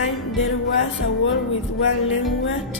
time there was a world with one language.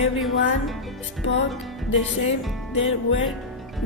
Everyone spoke the same. There were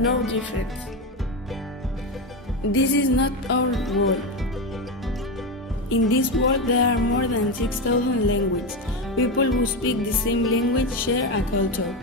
no difference. This is not our world. In this world there are more than 6,000 languages. People who speak the same language share a culture.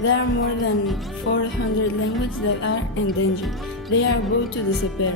There are more than 400 languages that are endangered. They are about to disappear.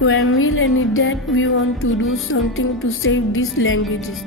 When we learn that, we want to do something to save these languages.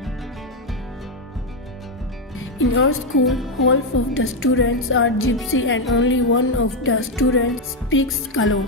In our school, half of the students are Gypsy and only one of the students speaks caló.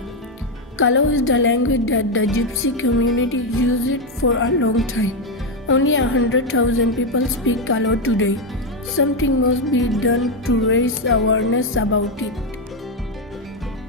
Caló is the language that the Gypsy community used for a long time. Only 100,000 people speak caló today. Something must be done to raise awareness about it.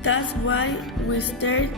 That's why we started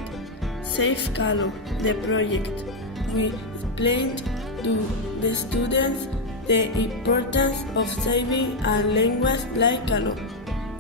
Save Caló, the project. We explained to the students the importance of saving a language like caló.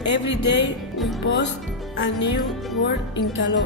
Every day we post a new word in caló.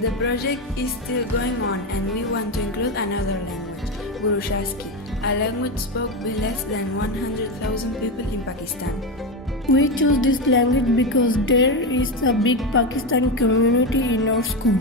The project is still going on and we want to include another language, Burushaski, a language spoken by less than 100,000 people in Pakistan. We chose this language because there is a big Pakistan community in our school.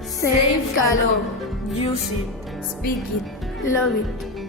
Save caló. Use it. Speak it. Love it.